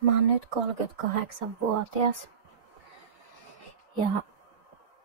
Mä oon nyt 38-vuotias ja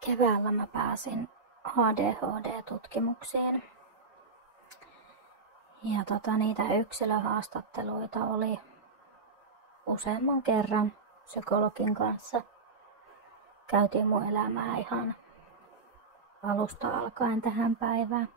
keväällä mä pääsin ADHD-tutkimuksiin. Ja niitä yksilöhaastatteluita oli useamman kerran psykologin kanssa. Käytiin mun elämää ihan alusta alkaen tähän päivään.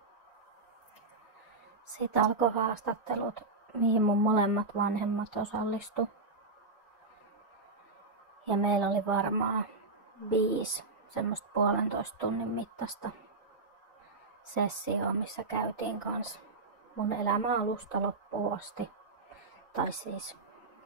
Sitten alkoi haastattelut, mihin mun molemmat vanhemmat osallistu. Ja meillä oli varmaan 5 semmoista 1,5 tunnin mittaista sessioa, missä käytiin kanssa mun elämä alusta loppuun asti. Tai siis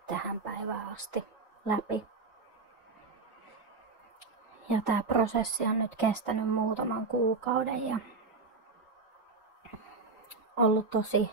tähän päivään asti läpi. Ja tää prosessi on nyt kestänyt muutaman kuukauden ja ollut tosi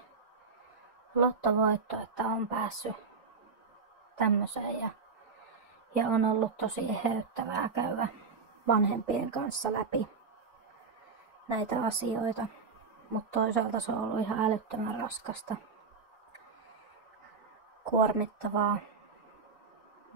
lottovoitto, että on päässyt tämmöiseen ja on ollut tosi eheyttävää käydä vanhempien kanssa läpi näitä asioita, mutta toisaalta se on ollut ihan älyttömän raskasta, kuormittavaa,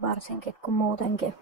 varsinkin kun muutenkin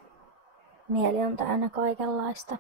mieli on täynnä kaikenlaista.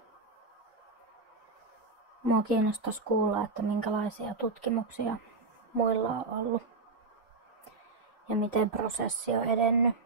Mua kiinnostaisi kuulla, että minkälaisia tutkimuksia muilla on ollut ja miten prosessi on edennyt.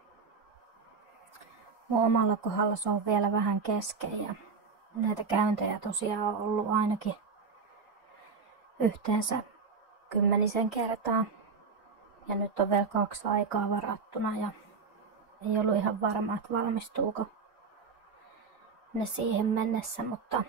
Mun omalla kohdalla se on vielä vähän kesken ja näitä käyntejä tosiaan on ollut ainakin yhteensä 10 kertaa. Ja nyt on vielä 2 aikaa varattuna ja ei ollut ihan varma, että valmistuuko ne siihen mennessä, mutta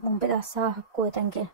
mun pitäisi saada kuitenkin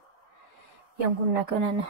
jonkunnäköinen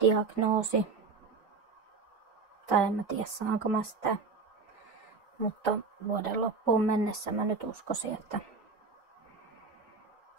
diagnoosi. Tai en mä tiedä saanko mä sitä, mutta vuoden loppuun mennessä mä nyt uskoisin, että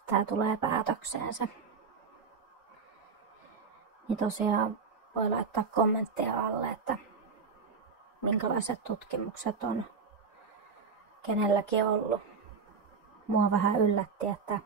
tää tulee päätökseensä. Niin tosiaan voi laittaa kommentteja alle, että minkälaiset tutkimukset on kenelläkin ollut. Mua vähän yllätti, että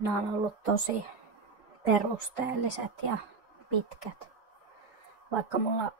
nämä on ollut tosi perusteelliset ja pitkät. Vaikka mulla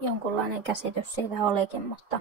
jonkunlainen käsitys siitä olikin, mutta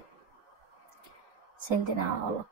silti nämä on ollut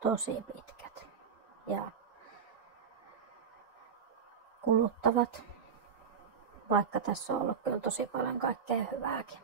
tosi pitkät ja kuluttavat, vaikka tässä on ollut kyllä tosi paljon kaikkea hyvääkin.